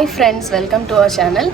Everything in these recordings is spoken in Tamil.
Hi friends, welcome to our channel.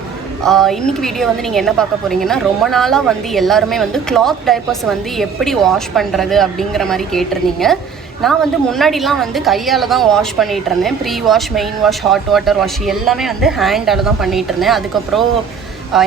இன்னைக்கு வீடியோ வந்து நீங்கள் என்ன பார்க்க போகிறீங்கன்னா, ரொம்ப நாளாக வந்து எல்லாருமே வந்து கிளாத் டைப்பர்ஸ் வந்து எப்படி வாஷ் பண்ணுறது அப்படிங்கிற மாதிரி கேட்டிருந்தீங்க. நான் வந்து முன்னாடிலாம் வந்து கையால் தான் வாஷ் பண்ணிகிட்டு இருந்தேன். Pre wash, main wash, hot water wash எல்லாமே வந்து ஹேண்டால் தான் பண்ணிகிட்டு இருந்தேன். அதுக்கப்புறம்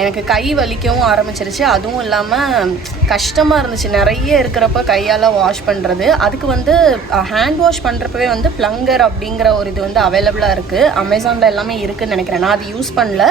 எனக்கு கை வலிக்கவும் ஆரம்பிச்சிருச்சு. அதுவும் இல்லாமல் கஷ்டமாக இருந்துச்சு, நிறைய இருக்கிறப்ப கையால் வாஷ் பண்ணுறது. அதுக்கு வந்து ஹேண்ட் வாஷ் பண்ணுறப்பவே வந்து ப்ளங்கர் அப்படிங்கிற ஒரு இது வந்து அவைலபிளாக இருக்குது. அமேசானில் எல்லாமே இருக்குதுன்னு நினைக்கிறேன். நான் அது யூஸ் பண்ணல.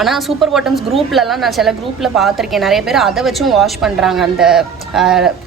ஆனால் சூப்பர் பாட்டம்ஸ் குரூப்லலாம் நான் சில குரூப்பில் பார்த்துருக்கேன். நிறைய பேர் அதை வச்சும் வாஷ் பண்ணுறாங்க. அந்த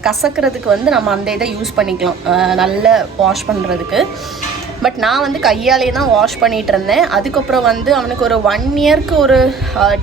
கசக்கிறதுக்கு வந்து நம்ம அந்த இதை யூஸ் பண்ணிக்கலாம் நல்ல வாஷ் பண்ணுறதுக்கு. பட் நான் வந்து கையாலே தான் வாஷ் பண்ணிகிட்டு இருந்தேன். அதுக்கப்புறம் வந்து அவனுக்கு ஒரு 1 இயர்க்கு ஒரு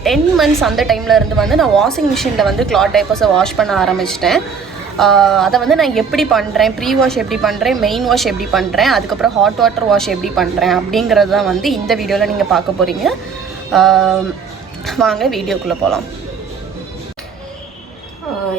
10 months அந்த டைமில் இருந்து வந்து நான் வாஷிங் மிஷினில் வந்து கிளாத் டைப்பர்ஸை வாஷ் பண்ண ஆரம்பிச்சிட்டேன். அதை வந்து நான் எப்படி பண்ணுறேன், ப்ரீ வாஷ் எப்படி பண்ணுறேன், மெயின் வாஷ் எப்படி பண்ணுறேன், அதுக்கப்புறம் ஹாட் வாட்டர் வாஷ் எப்படி பண்ணுறேன் அப்படிங்கிறது தான் வந்து இந்த வீடியோவில் நீங்கள் பார்க்க போகிறீங்க. வாங்க வீடியோக்குள்ளே போகலாம்.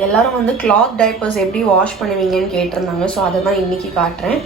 எல்லோரும் வந்து கிளாத் டைப்பர்ஸ் எப்படி வாஷ் பண்ணுவீங்கன்னு கேட்டிருந்தாங்க. ஸோ அதை தான் இன்றைக்கி காட்டுறேன்.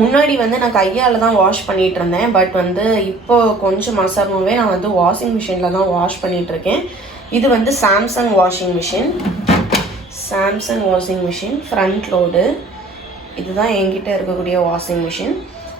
முன்னாடி வந்து நான் கையால் தான் வாஷ் பண்ணிகிட்டு இருந்தேன். பட் வந்து இப்போ கொஞ்சம் மாதமாகவே நான் வந்து வாஷிங் மிஷினில் தான் வாஷ் பண்ணிகிட்ருக்கேன். இது வந்து Samsung washing machine front load. இதுதான் என்கிட்ட இருக்கக்கூடிய வாஷிங் மிஷின்.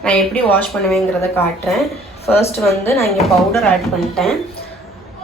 நான் எப்படி வாஷ் பண்ணுவேங்கிறத காட்டுறேன். ஃபர்ஸ்ட் வந்து நான் இங்கே பவுடர் ஆட் பண்ணிட்டேன்.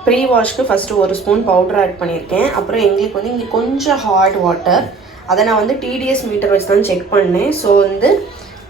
ப்ரீ வாஷ்க்கு ஃபஸ்ட்டு 1 ஸ்பூன் பவுடர் ஆட் பண்ணியிருக்கேன். அப்புறம் எங்களுக்கு வந்து இங்கே கொஞ்சம் ஹாட் வாட்டர், அதை நான் வந்து டிடிஎஸ் மீட்டர் வச்சு தான் செக் பண்ணேன். ஸோ வந்து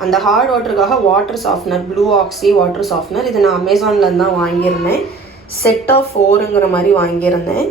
அந்த ஹார்ட் வாட்டருக்காக water softener, blue oxy water softener, இது நான் அமேசானில் தான் வாங்கியிருந்தேன். செட் ஆஃப் 4ங்கிற மாதிரி வாங்கியிருந்தேன்.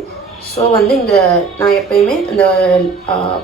ஸோ வந்து இந்த நான் எப்போயுமே இந்த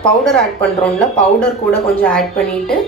பவுடர் ஆட் பண்ணுறோம்ல, பவுடர் கூட கொஞ்சம் ஆட் பண்ணிவிட்டு,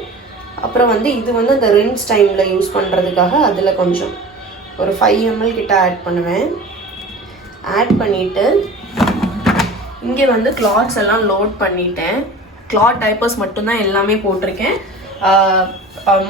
அப்புறம் வந்து இது வந்து இந்த ரின்ஸ் டைமில் யூஸ் பண்ணுறதுக்காக அதில் கொஞ்சம் ஒரு 5 ml கிட்ட ஆட் பண்ணுவேன். ஆட் பண்ணிவிட்டு இங்கே வந்து கிளாத்ஸ் எல்லாம் லோட் பண்ணிட்டேன். கிளாத் டைப்பர்ஸ் மட்டும்தான் எல்லாமே போட்டிருக்கேன்.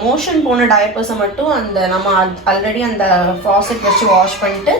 மோஷன் போன டைப்பர்ஸை மட்டும் அந்த நம்ம ஆல்ரெடி அந்த ஃபாசெட் வச்சு வாஷ் பண்ணிட்டு,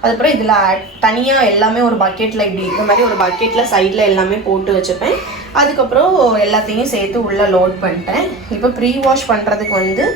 அதுக்கப்புறம் இதில் தனியாக எல்லாமே ஒரு பக்கெட்டில் இப்படி இந்த மாதிரி ஒரு பக்கெட்டில் சைடில் எல்லாமே போட்டு வச்சுப்பேன். அதுக்கப்புறம் எல்லாத்தையும் சேர்த்து உள்ளே லோட் பண்ணிட்டேன். இப்போ ப்ரீ வாஷ் பண்ணுறதுக்கு வந்து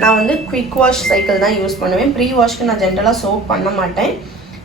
நான் வந்து குயிக் வாஷ் சைக்கிள் தான் யூஸ் பண்ணுவேன். ப்ரீ வாஷ்க்கு நான் ஜென்ரலாக சோப் பண்ண மாட்டேன்.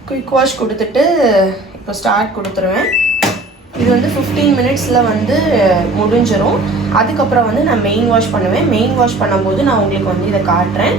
குயிக் வாஷ் கொடுத்துட்டு இப்போ ஸ்டார்ட் கொடுத்துருவேன். இது வந்து 15 minutesல வந்து முடிஞ்சிடும். அதுக்கப்புறம் வந்து நான் மெயின் வாஷ் பண்ணுவேன். மெயின் வாஷ் பண்ணும்போது நான் உங்களுக்கு வந்து இதை காட்டுறேன்.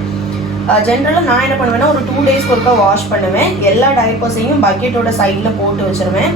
ஜென்ரலாக நான் என்ன பண்ணுவேன்னா ஒரு 2 daysக்கு ஒருக்கா வாஷ் பண்ணுவேன். எல்லா டைப்பர்ஸையும் பக்கெட்டோட சைடில் போட்டு வச்சுருவேன்.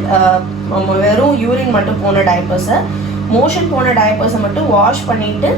வெறும் யூரின் மட்டும் போன டைப்பர்ஸை, மோஷன் போன டைப்பர்ஸை மட்டும் வாஷ் பண்ணிவிட்டு,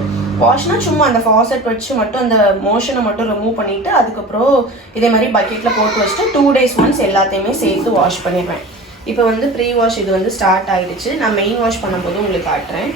வாஷ்னால் சும்மா அந்த ஃபாசெட் வச்சு மட்டும் அந்த மோஷனை மட்டும் ரிமூவ் பண்ணிவிட்டு, அதுக்கப்புறம் இதே மாதிரி பக்கெட்டில் போட்டு வச்சுட்டு 2 days once எல்லாத்தையுமே சேர்த்து வாஷ் பண்ணிடுவேன். இப்போ வந்து ப்ரீ வாஷ் இது வந்து ஸ்டார்ட் ஆகிடுச்சு. நான் மெயின் வாஷ் பண்ணும்போது உங்களுக்கு காட்டுறேன்.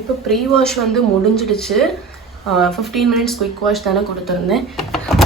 இப்போ ப்ரீ வாஷ் வந்து முடிஞ்சிடுச்சு. 15 minutes குயிக் வாஷ் தானே கொடுத்துருந்தேன்.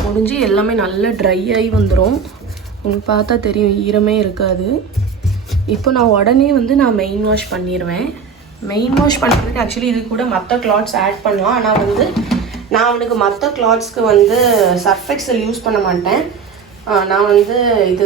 முடிஞ்சு எல்லாமே நல்லா ட்ரை ஆகி வந்துடும். உங்களுக்கு பார்த்தா தெரியும், ஈரமே இருக்காது. இப்போ நான் உடனே வந்து நான் மெயின் வாஷ் பண்ணிடுவேன். மெயின் வாஷ் பண்ணுறதுக்கு ஆக்சுவலி இது கூட மற்ற கிளாத்ஸ் ஆட் பண்ணலாம். ஆனால் வந்து நான் அவனுக்கு மற்ற கிளாத்ஸ்க்கு வந்து சர்ஃப் எக்ஸல் யூஸ் பண்ண மாட்டேன். நான் வந்து இது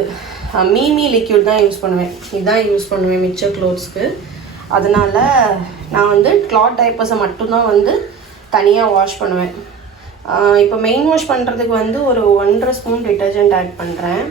மீமி லிக்யூட் தான் யூஸ் பண்ணுவேன். இதுதான் யூஸ் பண்ணுவேன் மிச்ச க்ளோத்ஸ்க்கு. அதனால் நான் வந்து கிளாத் டைப்பர்ஸை மட்டும்தான் வந்து தனியாக வாஷ் பண்ணுவேன். இப்போ மெயின் வாஷ் பண்ணுறதுக்கு வந்து ஒரு 1.5 ஸ்பூன் டிட்டர்ஜென்ட் ஆட் பண்ணுறேன்.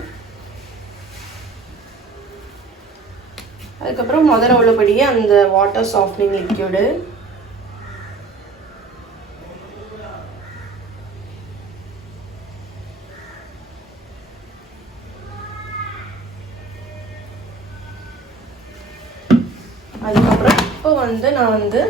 அதுக்கப்புறம் முதல்ல உள்ளபடியே அந்த வாட்டர் சாஃப்ட்னிங் லிக்யூடு, அதுக்கப்புறம் இப்போ வந்து நான் வந்து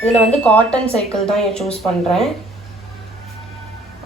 இதில் வந்து காட்டன் சைக்கிள் தான் சூஸ் பண்ணுறேன்.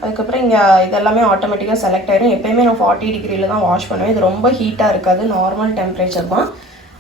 அதுக்கப்புறம் இங்கே இதெல்லாமே ஆட்டோமேட்டிக்காக செலக்ட் ஆகிடும். எப்போயுமே நான் 40 degreeல தான் வாஷ் பண்ணுவேன். இது ரொம்ப ஹீட்டாக இருக்காது, நார்மல் டெம்பரேச்சர் தான்.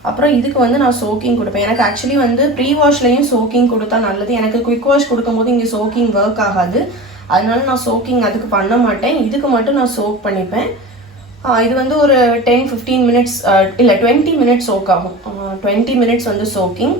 அப்புறம் இதுக்கு வந்து நான் சோக்கிங் கொடுப்பேன். எனக்கு ஆக்சுவலி வந்து ப்ரீ வாஷ்லேயும் சோக்கிங் கொடுத்தா நல்லது. எனக்கு குயிக் வாஷ் கொடுக்கும்போது இங்கே சோக்கிங் ஒர்க் ஆகாது. அதனால நான் சோக்கிங் அதுக்கு பண்ண மாட்டேன். இதுக்கு மட்டும் நான் சோக் பண்ணிப்பேன். இது வந்து ஒரு 10-15 minutes இல்லை 20 minutes சோக் ஆகும். 20 minutes வந்து சோக்கிங்,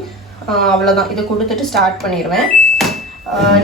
அவ்வளோதான். இதை கொடுத்துட்டு ஸ்டார்ட் பண்ணிடுவேன்.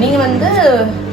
நீங்கள் வந்து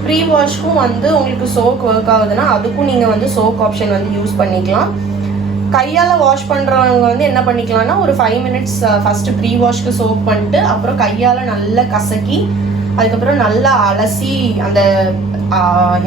ப்ரீ வாஷ்க்கும் வந்து உங்களுக்கு சோக் ஒர்க் ஆகுதுன்னா அதுக்கும் நீங்கள் வந்து சோக் ஆப்ஷன் வந்து யூஸ் பண்ணிக்கலாம். கையால் வாஷ் பண்ணுறவங்க வந்து என்ன பண்ணிக்கலாம்னா ஒரு 5 minutes ஃபஸ்ட்டு ப்ரீ வாஷ்க்கு சோக் பண்ணிட்டு, அப்புறம் கையால் நல்லா கசக்கி, அதுக்கப்புறம் நல்லா அலசி அந்த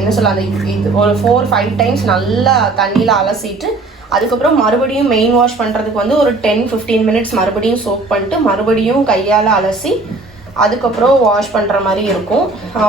என்ன சொல்ல அந்த இது ஒரு 4-5 டைம்ஸ் நல்லா தண்ணியில் அலசிட்டு அதுக்கப்புறம் மறுபடியும் மெயின் வாஷ் பண்ணுறதுக்கு வந்து ஒரு 10-15 மினிட்ஸ் மறுபடியும் சோக் பண்ணிட்டு மறுபடியும் கையால் அலசி அதுக்கப்புறம் வாஷ் பண்ணுற மாதிரி இருக்கும்.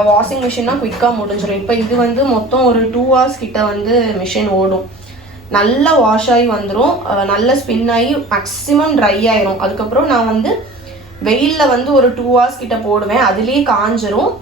வாஷிங் மிஷின்னா குயிக்காக முடிஞ்சிடும். இப்போ இது வந்து மொத்தம் ஒரு 2 hours கிட்ட வந்து மிஷின் ஓடும். நல்லா வாஷ் ஆகி வந்துடும், நல்ல ஸ்பின் ஆகி மேக்ஸிமம் ட்ரை ஆயிரும். அதுக்கப்புறம் நான் வந்து வெயிலில் வந்து ஒரு 2 hours கிட்ட போடுவேன், அதுலேயே காஞ்சிரும்.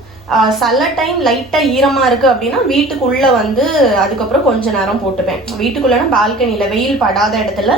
சில டைம் லைட்டாக ஈரமாக இருக்குது அப்படின்னா வீட்டுக்குள்ளே வந்து அதுக்கப்புறம் கொஞ்சம் நேரம் போட்டுப்பேன். வீட்டுக்குள்ளேனா பால்கனியில் வெயில் படாத இடத்துல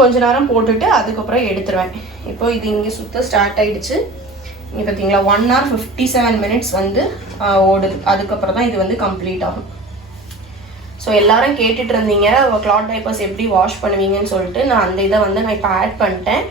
கொஞ்ச நேரம் போட்டுட்டு அதுக்கப்புறம் எடுத்துருவேன். இப்போ இது இங்கே சுத்த ஸ்டார்ட் ஆகிடுச்சு. இங்கே பார்த்தீங்களா 1 hour 57 minutes வந்து ஓடுது. அதுக்கப்புறம் தான் இது வந்து கம்ப்ளீட் ஆகும். ஸோ எல்லாரும் கேட்டுட்டு இருந்தீங்க கிளாத் டைப்பர்ஸ் எப்படி வாஷ் பண்ணுவீங்கன்னு சொல்லிட்டு. நான் அந்த இதை வந்து நான் இப்போ ஆட் பண்ணிட்டேன்.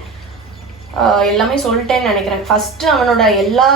எல்லாமே சொல்லிட்டேன்னு நினைக்கிறேன். ஃபஸ்ட்டு அவனோட எல்லா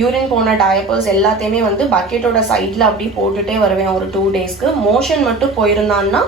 யூரின் போன டயப்பர்ஸ் எல்லாத்தையுமே வந்து பக்கெட்டோட சைடில் அப்படி போட்டுகிட்டே வருவேன் ஒரு 2 daysக்கு. மோஷன் மட்டும் போயிருந்தான்னா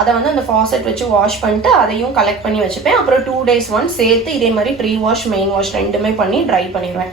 அதை வந்து அந்த ஃபாசெட் வச்சு வாஷ் பண்ணிட்டு அதையும் கலெக்ட் பண்ணி வச்சுப்பேன். அப்புறம் 2 days ஒன்ஸ் சேர்த்து இதே மாதிரி ப்ரீ வாஷ் மெயின் வாஷ் ரெண்டுமே பண்ணி ட்ரை பண்ணிடுவேன்.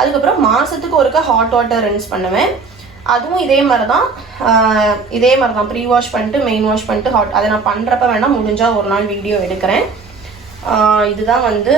அதுக்கப்புறம் மாதத்துக்கு ஒருக்கா ஹாட் வாட்டர் ரின்ஸ் பண்ணுவேன். அதுவும் இதே மாதிரி தான் ப்ரீ வாஷ் பண்ணிட்டு மெயின் வாஷ் பண்ணிட்டு ஹாட். அதை நான் பண்ணுறப்ப வேணால் முடிஞ்சால் ஒரு நாள் வீடியோ எடுக்கிறேன். இதுதான் வந்து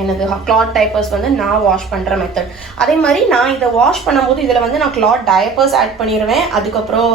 எனது கிளாத் டைப்பர்ஸ் வந்து நான் வாஷ் பண்ணுற மெத்தட். அதே மாதிரி நான் இதை வாஷ் பண்ணும்போது இதில் வந்து நான் கிளாத் டைப்பர்ஸ் ஆட் பண்ணிடுவேன். அதுக்கப்புறம்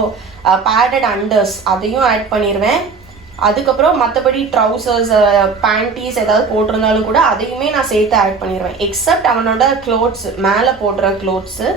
பேடட் அண்டர்ஸ் அதையும் ஆட் பண்ணிடுவேன். அதுக்கப்புறம் மற்றபடி ட்ரௌசர்ஸ் பேண்டீஸ் ஏதாவது போட்டிருந்தாலும் கூட அதையுமே நான் சேர்த்து ஆட் பண்ணிடுவேன். எக்ஸப்ட் அவனோட க்ளோத்ஸ் மேலே போடுற க்ளோத்ஸு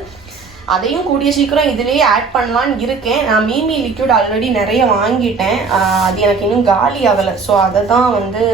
அதையும் கூடிய சீக்கிரம் இதுலேயே ஆட் பண்ணலான்னு இருக்கேன். நான் மீமி லிக்விட் ஆல்ரெடி நிறைய வாங்கிட்டேன், அது எனக்கு இன்னும் காலி ஆகலை. ஸோ அதை தான் வந்து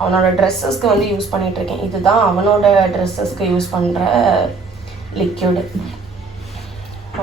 அவனோட ட்ரெஸ்ஸஸ்க்கு வந்து யூஸ் பண்ணிகிட்ருக்கேன். இதுதான் அவனோட ட்ரெஸ்ஸஸ்க்கு யூஸ் பண்ணுற லிக்விடு.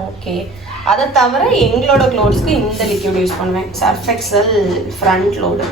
ஓகே, அதை தவிர எங்களோட க்ளோத்ஸ்க்கு இந்த லிக்விட் யூஸ் பண்ணுவேன், Surf Excel front load.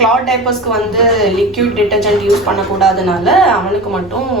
Cloth டைப்பர்ஸ்க்கு வந்து லிக்விட் டிட்டர்ஜென்ட் யூஸ் பண்ணக்கூடாதுனால அவனுக்கு மட்டும்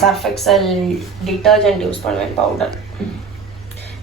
சர்ஃப் எக்ஸல் டிட்டர்ஜென்ட் யூஸ் பண்ணுவேன், பவுடர்.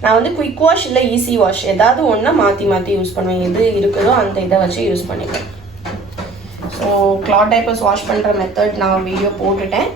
நான் வந்து குயிக் வாஷ் இல்லை ஈஸி வாஷ் ஏதாவது ஒன்றா மாற்றி யூஸ் பண்ணுவேன். எது இருக்குதோ அந்த இதை வச்சு யூஸ் பண்ணிப்பேன். ஸோ கிளாத் டைப்பர்ஸ் வாஷ் பண்ணுற மெத்தட் நான் வீடியோ போட்டுட்டேன்.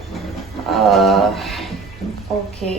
ஓகே,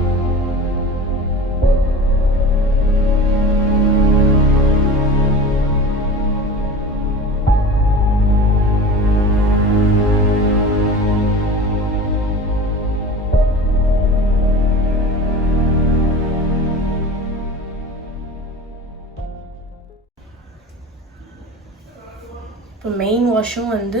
இப்போ மெயின் வாஷும் வந்து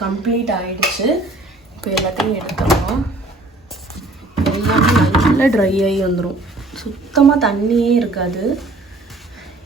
கம்ப்ளீட் ஆகிடுச்சு. இப்போ எல்லாத்தையும் எடுத்துடலாம். எல்லாமே நல்லா ட்ரை ஆகி வந்துடும், சுத்தமாக தண்ணியே இருக்காது.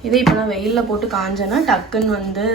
இதே இப்போ நான் வெயிலில் போட்டு காஞ்சேன்னா டக்குன்னு வந்து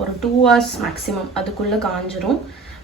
ஒரு 2 hours மேக்ஸிமம் அதுக்குள்ளே காஞ்சிரும்.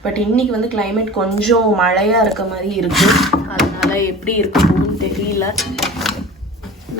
பட் இன்றைக்கி வந்து கிளைமேட் கொஞ்சம் மழையாக இருக்க மாதிரி இருக்குது, அதனால் எப்படி இருக்குன்னு தெரியல.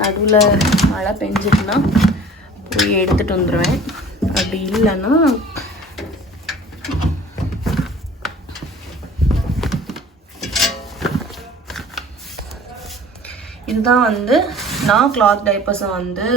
நடுவில் மழை பெஞ்சிட்டுனா போய் எடுத்துகிட்டு வந்துடுவேன். அப்படி இல்லைன்னா இதுதான் வந்து நான் கிளாத் டைப்பர்ஸை வந்து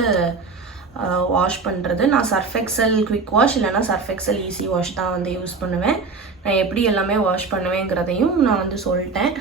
வாஷ் பண்ணுறது. நான் சர்ஃப் எக்ஸல் குவிக் வாஷ் இல்லைனா சர்ஃப் எக்ஸல் ஈஸி வாஷ் தான் வந்து யூஸ் பண்ணுவேன். நான் எப்படி எல்லாமே வாஷ் பண்ணுவேங்கிறதையும் நான் வந்து சொல்லிட்டேன்.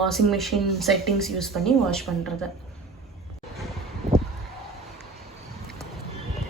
வாஷிங் மிஷின் செட்டிங்ஸ் யூஸ் பண்ணி வாஷ் பண்ணுறது.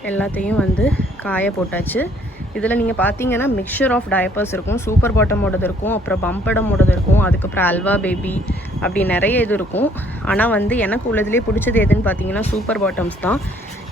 எல்லாத்தையும் வந்து காய போட்டாச்சு. இதில் நீங்கள் பார்த்தீங்கன்னா மிக்சர் ஆஃப் டயப்பர்ஸ் இருக்கும், சூப்பர் பாட்டமோடது இருக்கும், அப்புறம் பம்படமோடது இருக்கும், அதுக்கப்புறம் அல்வா பேபி, அப்படி நிறைய இது இருக்கும். ஆனால் வந்து எனக்கு உள்ளதுலேயே பிடிச்சது எதுன்னு பார்த்தீங்கன்னா சூப்பர் பாட்டம்ஸ் தான்.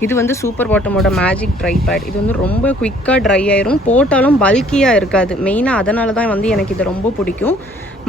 இது வந்து சூப்பர் பாட்டமோட மேஜிக் ட்ரை பேட். இது வந்து ரொம்ப குயிக்காக ட்ரை ஆயிரும், போட்டாலும் பல்கியாக இருக்காது. மெயினாக அதனால தான் வந்து எனக்கு இது ரொம்ப பிடிக்கும்.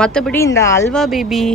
மற்றபடி இந்த அல்வா பேபி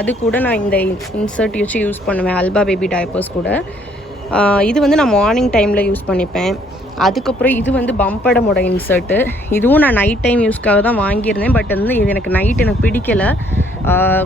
அது கூட நான் இந்த இன்சர்ட் வச்சு யூஸ் பண்ணுவேன், அல்வா பேபி டயப்பர்ஸ் கூட. இது வந்து நான் மார்னிங் டைமில் யூஸ் பண்ணிப்பேன். அதுக்கப்புறம் இது வந்து பம்படமோட இன்சர்ட்டு. இதுவும் நான் நைட் டைம் யூஸ்க்காக தான் வாங்கியிருந்தேன். பட் வந்து இது எனக்கு நைட் எனக்கு பிடிக்கலை,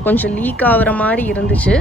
கொஞ்சம் லீக் ஆகிற மாதிரி இருந்துச்சு.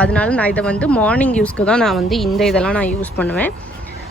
அதனால நான் இதை வந்து மார்னிங் யூஸ்க்கு தான் நான் வந்து இந்த இதெல்லாம் நான் யூஸ் பண்ணுவேன்.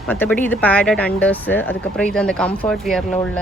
மற்றபடி இது பேடட் அண்டர்ஸு, அதுக்கப்புறம் இது அந்த கம்ஃபர்ட் வியரில் உள்ள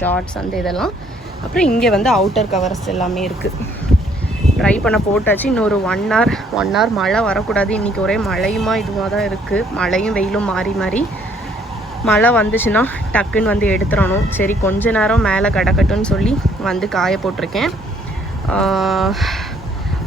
ஷார்ட்ஸ் அந்த இதெல்லாம். அப்புறம் இங்கே வந்து அவுட்டர் கவர்ஸ் எல்லாமே இருக்குது. ட்ரை பண்ண போட்டாச்சு. இன்னொரு 1 hour மழை வரக்கூடாது. இன்றைக்கி ஒரே மழையுமா இதுவாக தான் இருக்குது, மழையும் வெயிலும் மாறி மாறி. மழை வந்துச்சுன்னா டக்குன்னு வந்து எடுத்துடணும். சரி கொஞ்ச நேரம் மேலே கிடக்கட்டுன்னு சொல்லி வந்து காய போட்டிருக்கேன்.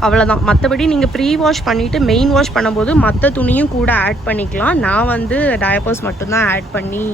அவ்வளோதான். மற்றபடி நீங்கள் ப்ரீ வாஷ் பண்ணிவிட்டு மெயின் வாஷ் பண்ணும்போது மற்ற துணியும் கூட ஆட் பண்ணிக்கலாம். நான் வந்து டயப்பர்ஸ் மட்டும்தான் ஆட் பண்ணி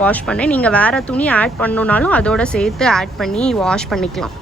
வாஷ் பண்ணேன். நீங்கள் வேறு துணி ஆட் பண்ணணுன்னாலும் அதோடு சேர்த்து ஆட் பண்ணி வாஷ் பண்ணிக்கலாம்.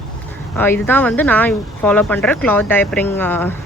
இதுதான் வந்து நான் ஃபாலோ பண்ணுற கிளாத் டயப்பரிங்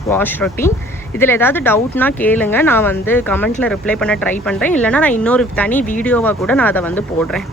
வாஷ் ரொட்டீன். இதில் ஏதாவது டவுட்னா கேளுங்க, நான் வந்து கமெண்ட்டில் ரிப்ளை பண்ண ட்ரை பண்ணுறேன். இல்லைனா நான் இன்னொரு தனி வீடியோவாக கூட நான் அதை வந்து போடுறேன்.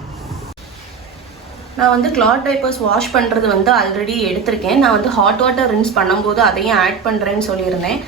நான் வந்து கிளாத் டைப்பர்ஸ் வாஷ் பண்ணுறது வந்து ஆல்ரெடி எடுத்திருக்கேன். நான் வந்து ஹாட் வாட்டர் ரின்ஸ் பண்ணும்போது அதையும் ஆட் பண்ணுறேன்னு சொல்லியிருந்தேன்.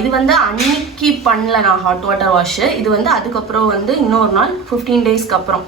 இது வந்து அன்னைக்கு பண்ணல நான் ஹாட் வாட்டர் வாஷு. இது வந்து அதுக்கப்புறம் வந்து இன்னொரு நாள் 15 டேஸ்க்கு அப்புறம்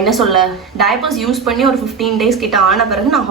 என்ன சொல்ல டைப்பர்ஸ் யூஸ் பண்ணி ஒரு 15 டேஸ் கிட்ட ஆன பிறகு நான்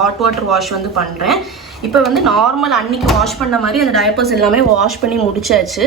ஹாட் வாட்டர் வாஷ் வந்து பண்ணுறேன். இப்போ வந்து நார்மல் அன்னைக்கு வாஷ் பண்ண மாதிரி அந்த டைப்பர்ஸ் எல்லாமே வாஷ் பண்ணி முடிச்சாச்சு.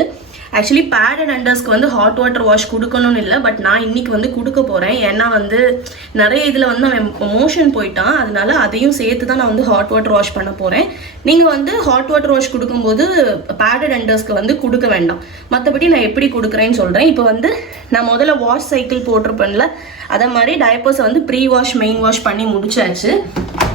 ஆக்சுவலி பேடட் அண்டர்ஸ்க்கு வந்து ஹாட் வாட்டர் வாஷ் கொடுக்கணும்னு இல்லை, பட் நான் இன்னைக்கு வந்து கொடுக்க போகிறேன். ஏன்னா வந்து நிறைய இதில் வந்து அவன் மோஷன் போயிட்டான், அதனால அதையும் சேர்த்து தான் நான் வந்து ஹாட் வாட்டர் வாஷ் பண்ண போகிறேன். நீங்கள் வந்து ஹாட் வாட்டர் வாஷ் கொடுக்கும்போது பேடட் அண்டர்ஸ்க்கு வந்து கொடுக்க வேண்டாம். மற்றபடி நான் எப்படி கொடுக்குறேன்னு சொல்கிறேன். இப்போ வந்து நான் முதல்ல வாஷ் சைக்கிள் போட்டிருப்பேன்ல, அதை மாதிரி டைப்பர்ஸை வந்து ப்ரீ வாஷ் மெயின் வாஷ் பண்ணி முடிச்சாச்சு.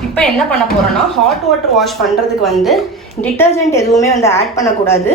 இப்போ என்ன பண்ண போகிறேன்னா ஹாட் வாட்டர் வாஷ் பண்ணுறதுக்கு வந்து டிட்டர்ஜென்ட் எதுவுமே வந்து ஆட் பண்ணக்கூடாது.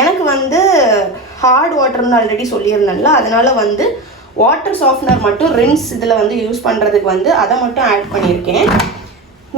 எனக்கு வந்து ஹார்ட் வாட்டர்னு ஆல்ரெடி சொல்லியிருந்தேன்ல, அதனால வந்து வாட்டர் சாஃப்ட்னர் மட்டும் ரின்ஸ் இதில் வந்து யூஸ் பண்ணுறதுக்கு வந்து அதை மட்டும் ஆட் பண்ணியிருக்கேன்.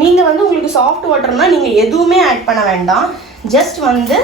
நீங்கள் வந்து உங்களுக்கு சாஃப்ட் வாட்டர்னால் நீங்கள் எதுவுமே ஆட் பண்ண வேண்டாம். ஜஸ்ட் வந்து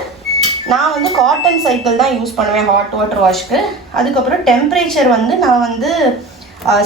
நான் வந்து காட்டன் சைக்கிள் தான் யூஸ் பண்ணுவேன் ஹாட் வாட்டர் வாஷ்க்கு. அதுக்கப்புறம் டெம்பரேச்சர் வந்து நான் வந்து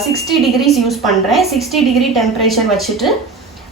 60 டிகிரிஸ் யூஸ் பண்ணுறேன். 60 டிகிரி டெம்பரேச்சர் வச்சுட்டு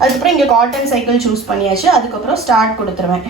அதுக்கப்புறம் இங்கே காட்டன் சைக்கிள் சூஸ் பண்ணியாச்சு. அதுக்கப்புறம் ஸ்டார்ட் கொடுத்துருவேன்.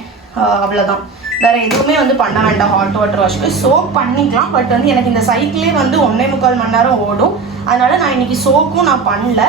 அவ்வளோதான். வேறு எதுவுமே வந்து பண்ண வேண்டாம் ஹாட் வாட்டர் வாஷ்க்கு. சோக் பண்ணிக்கலாம், பட் வந்து எனக்கு இந்த சைக்கிளே வந்து 1.25 மணி நேரம் ஓடும். அதனால் நான் இன்றைக்கி சோக்கும் நான் பண்ணல.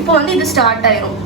இப்போ வந்து இது ஸ்டார்ட் ஆயிரும்.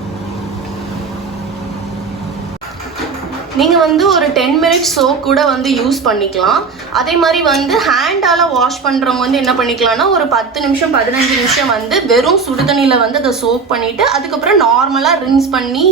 நீங்கள் வந்து ஒரு 10 மினிட்ஸ் சோக் கூட வந்து யூஸ் பண்ணிக்கலாம். அதே மாதிரி வந்து ஹேண்டால் வாஷ் பண்ணுறவங்க வந்து என்ன பண்ணிக்கலாம்னா ஒரு 10 நிமிஷம் 15 நிமிஷம் வந்து வெறும் சுடுதண்ணியில் வந்து அதை சோக் பண்ணிவிட்டு அதுக்கப்புறம் நார்மலாக ரின்ஸ் பண்ணி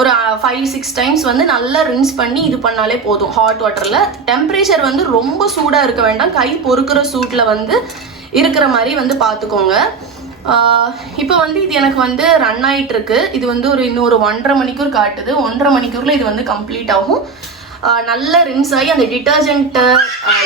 ஒரு 5-6 டைம்ஸ் வந்து நல்லா ரின்ஸ் பண்ணி இது பண்ணாலே போதும் ஹாட் வாட்டரில். டெம்பரேச்சர் வந்து ரொம்ப சூடாக இருக்க வேண்டாம், கை பொறுக்கிற சூட்டில் வந்து இருக்கிற மாதிரி வந்து பார்த்துக்கோங்க. இப்போ வந்து இது எனக்கு வந்து ரன் ஆகிட்டுருக்கு. இது வந்து இன்னொரு 1.5 மணிக்கூர் காட்டுது. 1.5 மணிக்கூரில் இது வந்து கம்ப்ளீட் ஆகும். நல்ல ரின்ஸ் ஆகி அந்த டிட்டர்ஜென்ட்டு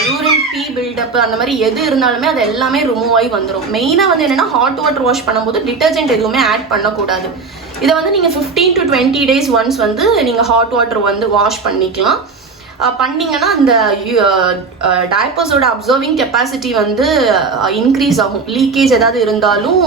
யூரின் பீ பில்டப்பு அந்த மாதிரி எது இருந்தாலுமே அது எல்லாமே ரிமூவ் ஆகி வந்துடும். மெயினாக வந்து என்னென்னா ஹாட் வாட்டர் வாஷ் பண்ணும்போது டிட்டர்ஜென்ட் எதுவுமே ஆட் பண்ணக்கூடாது. இதை வந்து நீங்கள் 15 to 20 days ஒன்ஸ் வந்து நீங்கள் ஹாட் வாட்டர் வந்து வாஷ் பண்ணிக்கலாம். பண்ணிங்கன்னா அந்த டைப்பர்ஸோட அப்சர்விங் கெப்பாசிட்டி வந்து இன்க்ரீஸ் ஆகும். லீக்கேஜ் ஏதாவது இருந்தாலும்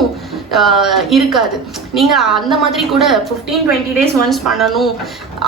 இருக்காது. நீங்கள் அந்த மாதிரி கூட 15-20 days ஒன்ஸ் பண்ணணும்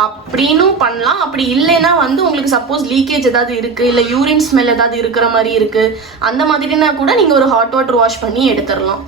அப்படின்னும் பண்ணலாம். அப்படி இல்லைன்னா வந்து உங்களுக்கு சப்போஸ் லீக்கேஜ் ஏதாவது இருக்குது, இல்லை யூரின் ஸ்மெல் ஏதாவது இருக்கிற மாதிரி இருக்குது, அந்த மாதிரினா கூட நீங்கள் ஒரு ஹாட் வாட்டர் வாஷ் பண்ணி எடுத்துடலாம்.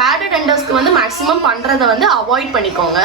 பேடட் அண்டர்ஸ்க்கு வந்து மேக்ஸிமம் பண்ணுறதை வந்து அவாய்ட் பண்ணிக்கோங்க.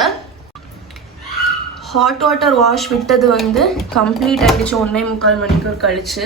ஹாட் வாட்டர் வாஷ் விட்டது வந்து கம்ப்ளீட் ஆகிடுச்சு 1.25 மணிக்கூர் கழிச்சு.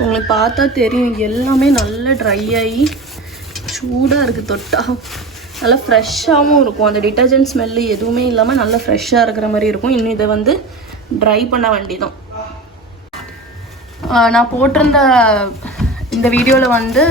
உங்களுக்கு பார்த்தா தெரியும் எல்லாமே நல்லா ட்ரை ஆகி சூடாக இருக்குது. தொட்டா நல்லா ஃப்ரெஷ்ஷாகவும் இருக்கும். அந்த டிட்டர்ஜென்ட் ஸ்மெல்லு எதுவுமே இல்லாமல் நல்லா ஃப்ரெஷ்ஷாக இருக்கிற மாதிரி இருக்கும். இன்னும் இதை வந்து ட்ரை பண்ண வேண்டிதான். நான் போட்டிருந்த இந்த வீடியோவில் வந்து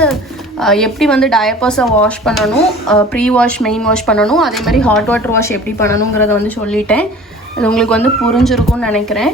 எப்படி வந்து டயப்பர்ஸை வாஷ் பண்ணணும், ப்ரீ வாஷ் மெயின் வாஷ் பண்ணணும், அதே மாதிரி ஹாட் வாட்டர் வாஷ் எப்படி பண்ணணுங்கிறத வந்து சொல்லிட்டேன். அது உங்களுக்கு வந்து புரிஞ்சிருக்கும்னு நினைக்கிறேன்.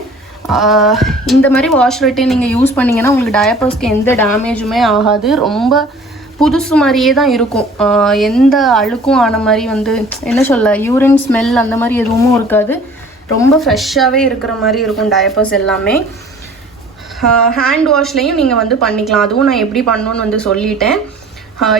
இந்த மாதிரி வாஷ் ரொட்டீன் நீங்கள் யூஸ் பண்ணிங்கன்னா உங்களுக்கு டயப்பர்ஸ்க்கு எந்த டேமேஜுமே ஆகாது. ரொம்ப புதுசு மாதிரியே தான் இருக்கும். எந்த அழுக்கும் ஆன மாதிரி வந்து என்ன சொல்ல யூரின் ஸ்மெல் அந்த மாதிரி எதுவும் இருக்காது. ரொம்ப ஃப்ரெஷ்ஷாகவே இருக்கிற மாதிரி இருக்கும் டயப்பர்ஸ் எல்லாமே. ஹேண்ட் வாஷ்லேயும் நீங்கள் வந்து பண்ணிக்கலாம். அதுவும் நான் எப்படி பண்ணணுன்னு வந்து சொல்லிட்டேன்.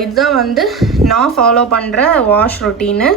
இதுதான் வந்து நான் ஃபாலோ பண்ணுற வாஷ் ரொட்டீனு.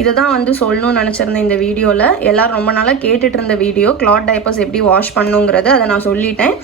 இதை தான் வந்து சொல்லணும்னு நினச்சிருந்தேன் இந்த வீடியோவில். எல்லோரும் ரொம்ப நாளாக கேட்டுட்டு இருந்த வீடியோ கிளாத் டைப்பர்ஸ் எப்படி வாஷ் பண்ணுங்கிறது அதை நான் சொல்லிட்டேன்.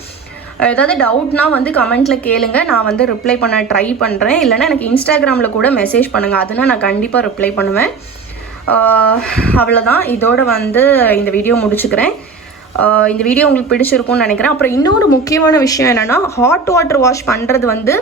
ஏதாவது டவுட்னா வந்து கமெண்ட்டில் கேளுங்க, நான் வந்து ரிப்ளை பண்ண ட்ரை பண்ணுறேன். இல்லைனா எனக்கு இன்ஸ்டாகிராமில் கூட மெசேஜ் பண்ணுங்கள், அதுனா நான் கண்டிப்பாக ரிப்ளை பண்ணுவேன். அவ்வளோதான். இதோட வந்து இந்த வீடியோ முடிச்சுக்கிறேன். இந்த வீடியோ உங்களுக்கு பிடிச்சிருக்கும்னு நினைக்கிறேன். அப்புறம் இன்னொரு முக்கியமான விஷயம் என்னென்னா ஹாட் வாட்டர் வாஷ் பண்ணுறது வந்து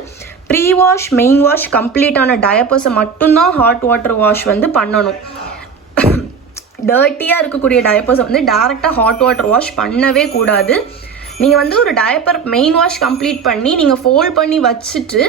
ப்ரீ வாஷ் மெயின் வாஷ் கம்ப்ளீட்டான டயப்பர்ஸை மட்டும்தான் ஹாட் வாட்டர் வாஷ் வந்து பண்ணணும். டர்ட்டியாக இருக்கக்கூடிய டயப்பர்ஸை வந்து டேரெக்டாக ஹாட் வாட்டர் வாஷ் பண்ணவே கூடாது. நீங்கள் வந்து ஒரு டயப்பர் மெயின் வாஷ் கம்ப்ளீட் பண்ணி நீங்கள் ஃபோல்ட் பண்ணி வச்சுட்டு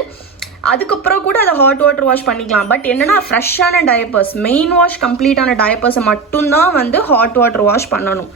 அதுக்கப்புறம் கூட அதை ஹாட் வாட்டர் வாஷ் பண்ணிக்கலாம். பட் என்னென்னா ஃப்ரெஷ்ஷான டயப்பர்ஸ், மெயின் வாஷ் கம்ப்ளீட்டான டயப்பர்ஸை மட்டும்தான் வந்து ஹாட் வாட்டர் வாஷ் பண்ணணும்.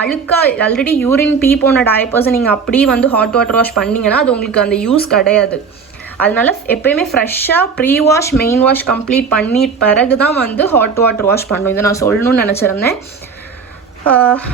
அழுக்காக ஆல்ரெடி யூரின் பீ போன டயப்பர்ஸை நீங்கள் அப்படியே வந்து ஹாட் வாட்டர் வாஷ் பண்ணிங்கன்னா அது உங்களுக்கு அந்த யூஸ் கிடையாது. அதனால எப்போயுமே ஃப்ரெஷ்ஷாக pre wash main wash complete பண்ணி பிறகு தான் வந்து ஹாட் வாட்டர் வாஷ் பண்ணணும். இதை நான் சொல்லணும்னு நினச்சிருந்தேன்.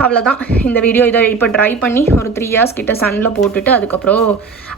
அவ்வளோதான் இந்த வீடியோ. இதை இப்போ ட்ரை பண்ணி ஒரு 3 hours கிட்ட சன்னில் போட்டுட்டு அதுக்கப்புறம்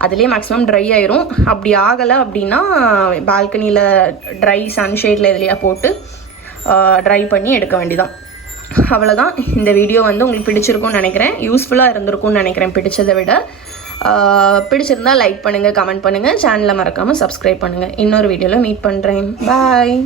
அதுலேயே மேக்ஸிமம் ட்ரை ஆயிரும். அப்படி ஆகலை அப்படின்னா பால்கனியில் ட்ரை சன்ஷேடில் இதுலையா போட்டு ட்ரை பண்ணி எடுக்க வேண்டியதான். அவ்வளோதான். இந்த வீடியோ வந்து உங்களுக்கு பிடிச்சிருக்கும்னு நினைக்கிறேன், யூஸ்ஃபுல்லாக இருந்திருக்கும்னு நினைக்கிறேன். பிடிச்சதை விட பிடிச்சிருந்தா லைக் பண்ணுங்கள், கமெண்ட் பண்ணுங்கள், சேனலை மறக்காமல் சப்ஸ்கிரைப் பண்ணுங்கள். இன்னொரு வீடியோவில் மீட் பண்ணுறேன். பாய்.